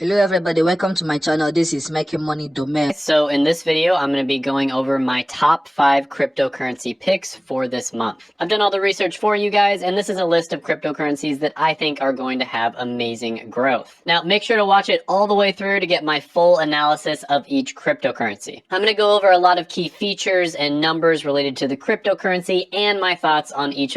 Hello everybody, welcome to my channel. This is Making Money Domain. So in this video, I'm going to be going over my top 5 cryptocurrency picks for this month. I've done all the research for you guys, and this is a list of cryptocurrencies that I think are going to have amazing growth. Now, make sure to watch it all the way through to get my full analysis of each cryptocurrency. I'm going to go over a lot of key features and numbers related to the cryptocurrency and my thoughts on each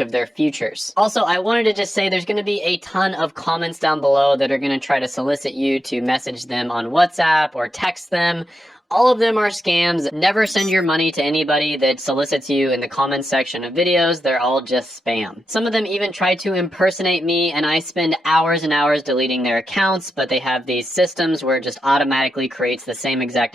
of their futures. Also, I wanted to just say there's going to be a ton of comments down below that are going to try to solicit you to message them on WhatsApp or text them. All of them are scams. Never send your money to anybody that solicits you in the comments section of videos. They're all just spam. Some of them even try to impersonate me, and I spend hours and hours deleting their accounts, but they have these systems where it just automatically creates the same exact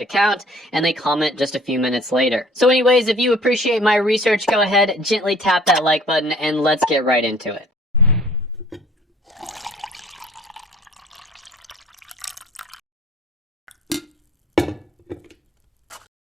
account, and they comment just a few minutes later. So anyways, if you appreciate my research, go ahead, gently tap that like button, and let's get right into it.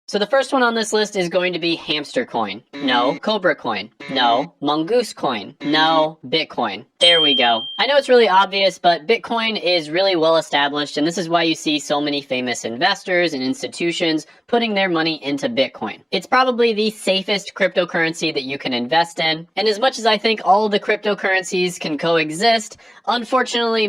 So the first one on this list is going to be Hamster Coin. No. Cobra Coin. No. Mongoose Coin. No. Bitcoin. There we go. I know it's really obvious, but Bitcoin is really well established, and this is why you see so many famous investors and institutions putting their money into Bitcoin. It's probably the safest cryptocurrency that you can invest in, and as much as I think all of the cryptocurrencies can coexist, unfortunately,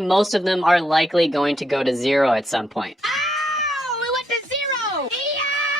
most of them are likely going to go to zero at some point.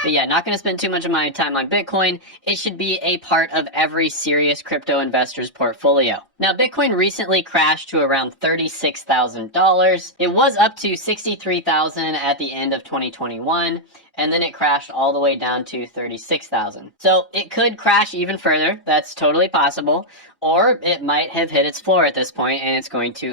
But yeah, not going to spend too much of my time on Bitcoin. It should be a part of every serious crypto investor's portfolio. Now, Bitcoin recently crashed to around $36,000. It was up to $63,000 at the end of 2021, and then it crashed all the way down to $36,000. So it could crash even further. That's totally possible. Or it might have hit its floor at this point and it's going to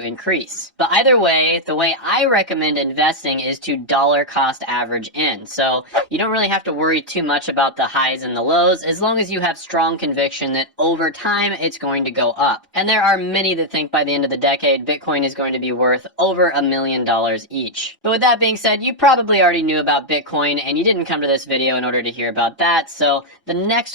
increase. But either way, the way I recommend investing is to dollar cost average in. So you don't really have to worry too much about the highs and the lows as long as you have strong conviction that over time it's going to go up. And there are many that think by the end of the decade, Bitcoin is going to be worth over $1 million each. But with that being said, you probably already knew about Bitcoin and you didn't come to this video in order to hear about that. So the next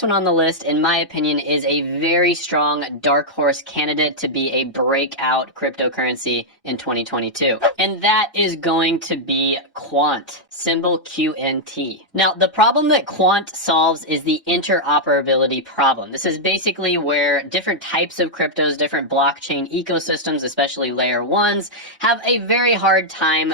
one on the list, in my opinion, is a very strong dark horse candidate to be a breakout cryptocurrency in 2022. And that is going to be Quant, symbol QNT. Now, the problem that Quant solves is the interoperability problem. This is basically where different types of cryptos, different blockchain ecosystems, especially layer ones, have a very hard time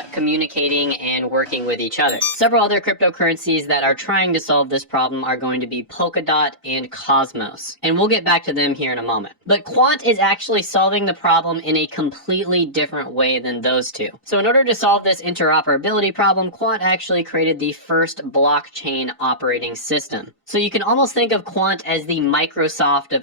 communicating and working with each other. Several other cryptocurrencies that are trying to solve this problem are going to be Polkadot and Cosmos. And we'll get back to them here in a moment. But Quant is actually solving the problem in a completely different way than those two. So in order to solve this interoperability problem, Quant actually created the first blockchain operating system. So you can almost think of Quant as the Microsoft of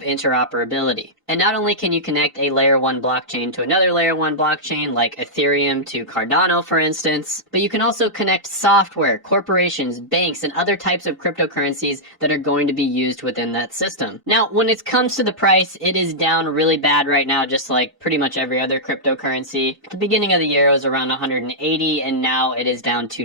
interoperability. And not only can you connect a layer 1 blockchain to another layer 1 blockchain like Ethereum to Cardano, for instance, but you can also connect software, corporations, banks, and other types of cryptocurrencies that are going to be used within that system. Now, when it comes to the price, it is down really bad right now, just like pretty much every other cryptocurrency. At the beginning of the year, it was around 180, and now it is down to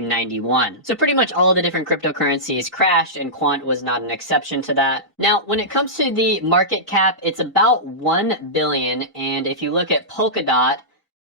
91. So pretty much all of the different cryptocurrencies crashed, and Quant was not an exception to that. Now, when it comes to the market cap, it's about 1 billion, and if you look at Polkadot,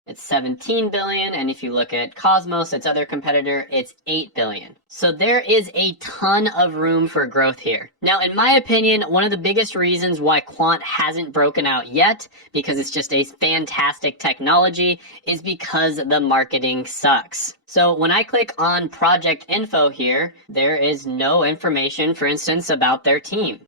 it's 17 billion, and if you look at Cosmos, its other competitor, it's 8 billion. So there is a ton of room for growth here. Now, in my opinion, one of the biggest reasons why Quant hasn't broken out yet, because it's just a fantastic technology, is because the marketing sucks. So when I click on project info here, there is no information, for instance, about their team.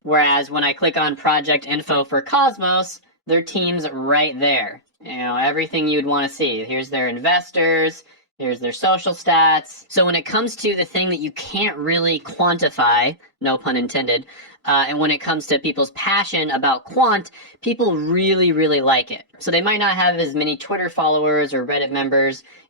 Whereas when I click on project info for Cosmos, their team's right there. You know, everything you'd want to see. Here's their investors, here's their social stats. So when it comes to the thing that you can't really quantify, no pun intended, and when it comes to people's passion about Quant, people really, really like it. So they might not have as many Twitter followers or Reddit members,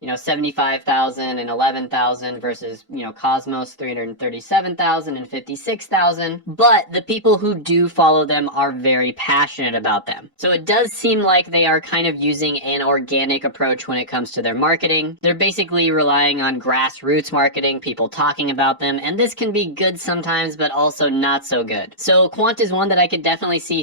75,000 and 11,000 versus, Cosmos, 337,000 and 56,000. But the people who do follow them are very passionate about them. So it does seem like they are kind of using an organic approach when it comes to their marketing. They're basically relying on grassroots marketing, people talking about them, and this can be good sometimes, but also not so good. good. So Quant is one that I could definitely see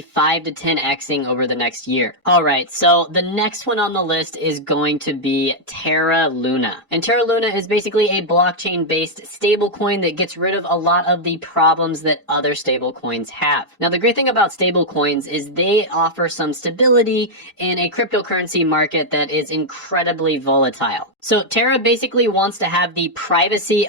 5 to 10xing over the next year. All right, so the next one on the list is going to be Terra Luna. And Terra Luna is basically a blockchain-based stablecoin that gets rid of a lot of the problems that other stablecoins have. Now, the great thing about stablecoins is they offer some stability in a cryptocurrency market that is incredibly volatile. So Terra basically wants to have the privacy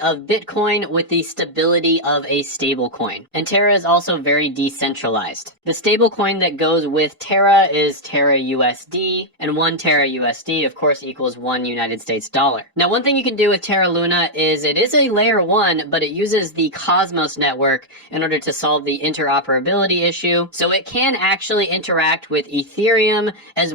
of Bitcoin with the stability of a stablecoin. And Terra is also very decentralized. The stablecoin that goes with Terra is Terra USD, and 1 Terra USD, of course, equals 1 United States dollar. Now, one thing you can do with Terra Luna is it is a layer 1, but it uses the Cosmos network in order to solve the interoperability issue. So it can actually interact with Ethereum as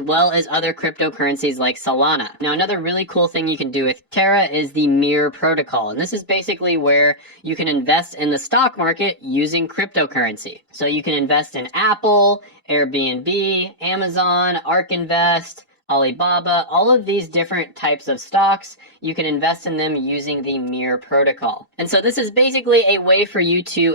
well as other cryptocurrencies like Solana. Now, another really cool thing you can do with Terra is the MIR protocol. And this is basically where you can invest in the stock market using cryptocurrency. So you can invest in Apple, Airbnb, Amazon, ARK Invest, Alibaba, all of these different types of stocks, you can invest in them using the MIR protocol. And so this is basically a way for you to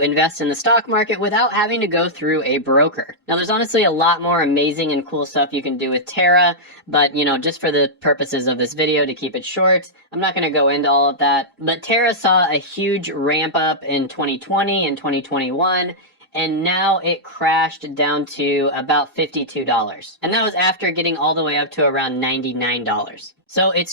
invest in the stock market without having to go through a broker. Now, there's honestly a lot more amazing and cool stuff you can do with Terra, but just for the purposes of this video, to keep it short, I'm not going to go into all of that. But Terra saw a huge ramp up in 2020 and 2021. And now it crashed down to about $52. And that was after getting all the way up to around $99. So it's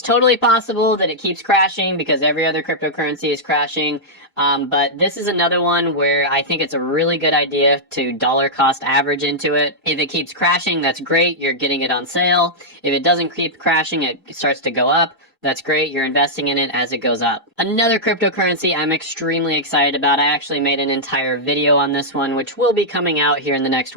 totally possible that it keeps crashing because every other cryptocurrency is crashing. But this is another one where I think it's a really good idea to dollar cost average into it. If it keeps crashing, that's great. You're getting it on sale. If it doesn't keep crashing, it starts to go up. That's great. You're investing in it as it goes up. Another cryptocurrency I'm extremely excited about, I actually made an entire video on this one, which will be coming out here in the next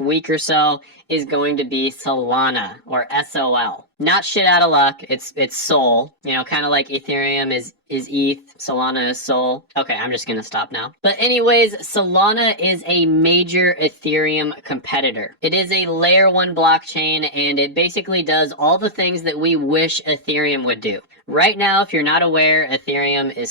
week or so, is going to be Solana, or SOL. Not shit out of luck. It's Sol. Kind of like Ethereum is ETH, Solana is Sol. Okay, I'm just gonna stop now. But anyways, Solana is a major Ethereum competitor. It is a layer 1 blockchain, and it basically does all the things that we wish Ethereum would do. Right now, if you're not aware, Ethereum is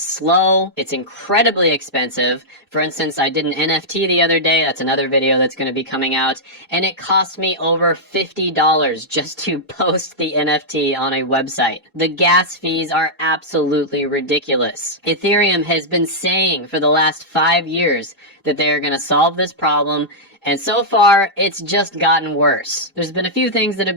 slow. It's incredibly expensive. For instance, I did an NFT the other day. That's another video that's going to be coming out. And it cost me over $50 just to post the NFT on a website. The gas fees are absolutely ridiculous. Ethereum has been saying for the last 5 years that they are going to solve this problem. And so far, it's just gotten worse. There's been a few things that have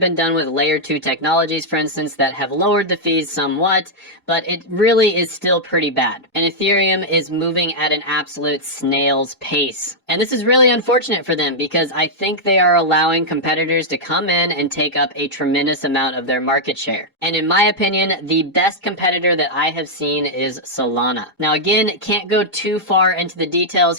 been done with layer 2 technologies, for instance, that have lowered the fees somewhat, but it really is still pretty bad. And Ethereum is moving at an absolute snail's pace. And this is really unfortunate for them because I think they are allowing competitors to come in and take up a tremendous amount of their market share. And in my opinion, the best competitor that I have seen is Solana. Now again, can't go too far into the details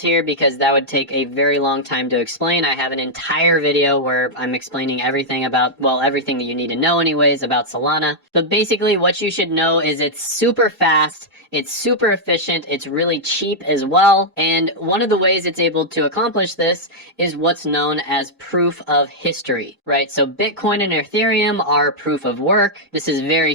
here because that would take a very long time to explain. I have an entire video where I'm explaining everything about, well, everything that you need to know anyways about Solana. But basically what you should know is it's super fast, it's super efficient, it's really cheap as well. And one of the ways it's able to accomplish this is what's known as proof of history, right? So Bitcoin and Ethereum are proof of work. This is very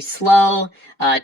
slow,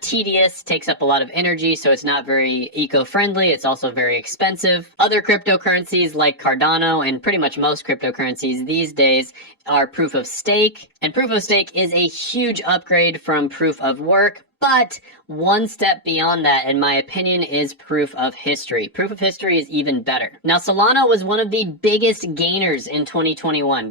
tedious, takes up a lot of energy, so it's not very eco-friendly. It's also very expensive. Other cryptocurrencies like Cardano and pretty much most cryptocurrencies these days are proof of stake. And proof of stake is a huge upgrade from proof of work. But one step beyond that, in my opinion, is proof of history. Proof of history is even better. Now, Solana was one of the biggest gainers in 2021.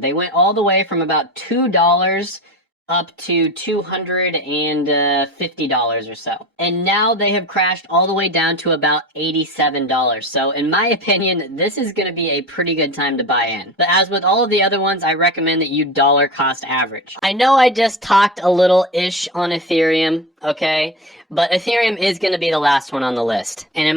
They went all the way from about $2 up to $250 or so. And now they have crashed all the way down to about $87. So in my opinion, this is going to be a pretty good time to buy in. But as with all of the other ones, I recommend that you dollar cost average. I know I just talked a little ish on Ethereum, okay? But Ethereum is going to be the last one on the list. And in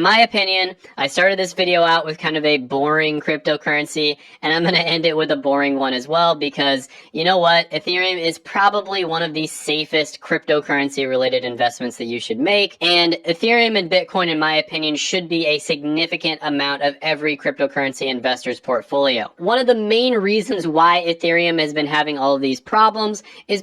my opinion, I started this video out with kind of a boring cryptocurrency, and I'm going to end it with a boring one as well, because you know what? Ethereum is probably one of the safest cryptocurrency related investments that you should make. And Ethereum and Bitcoin, in my opinion, should be a significant amount of every cryptocurrency investor's portfolio. One of the main reasons why Ethereum has been having all of these problems is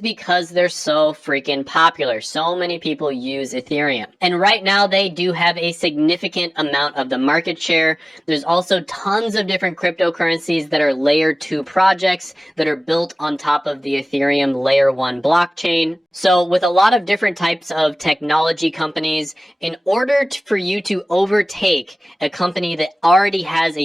because they're so freaking popular. So many many people use Ethereum. And right now they do have a significant amount of the market share. There's also tons of different cryptocurrencies that are layer 2 projects that are built on top of the Ethereum layer 1 blockchain. So with a lot of different types of technology companies, in order for you to overtake a company that already has a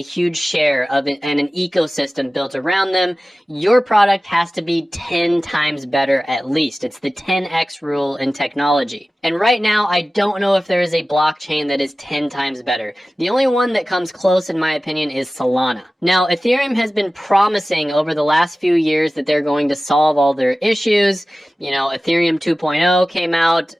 huge share of it and an ecosystem built around them, your product has to be 10 times better at least. It's the 10x rule in technology. And right now, I don't know if there is a blockchain that is 10 times better. The only one that comes close, in my opinion, is Solana. Now, Ethereum has been promising over the last few years that they're going to solve all their issues. You know, Ethereum 2.0 came out,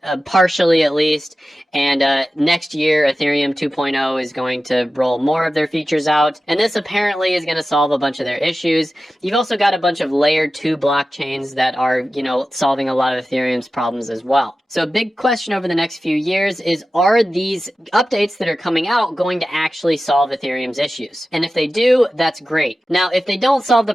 partially at least, and next year, Ethereum 2.0 is going to roll more of their features out, and this apparently is going to solve a bunch of their issues. You've also got a bunch of layer 2 blockchains that are, you know, solving a lot of Ethereum's problems as well. So a big question over the next few years is, are these updates that are coming out going to actually solve Ethereum's issues? And if they do, that's great. Now, if they don't solve the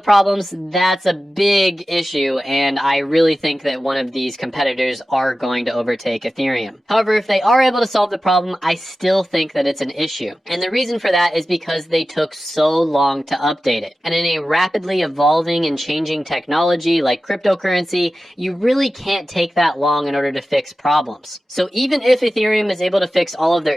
problems, that's a big issue, and I really think that one of these competitors are going to overtake Ethereum. However, if they are able to solve the problem, I still think that it's an issue. And the reason for that is because they took so long to update it. And in a rapidly evolving and changing technology like cryptocurrency, you really can't take that long in order to fix problems. So even if Ethereum is able to fix all of their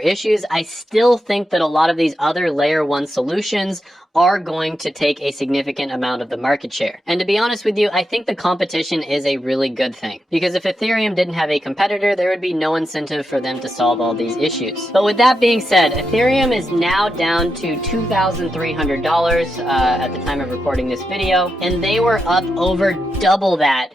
issues, I still think that a lot of these other layer 1 solutions are going to take a significant amount of the market share. And to be honest with you, I think the competition is a really good thing, because if Ethereum didn't have a competitor, there would be no incentive for them to solve all these issues. But with that being said, Ethereum is now down to $2,300 at the time of recording this video, and they were up over double that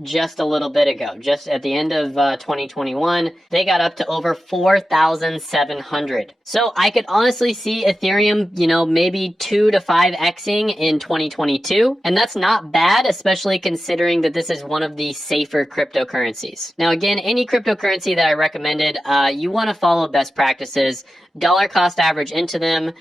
just a little bit ago. Just at the end of 2021, they got up to over 4,700. So I could honestly see Ethereum, you know, maybe 2 to 5xing in 2022. And that's not bad, especially considering that this is one of the safer cryptocurrencies. Now, again, any cryptocurrency that I recommended, you want to follow best practices, dollar cost average into them,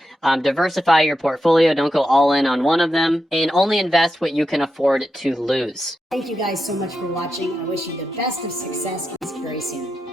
diversify your portfolio, don't go all in on one of them, and only invest what you can afford to lose. Thank you guys so much for watching. I wish you the best of success very soon.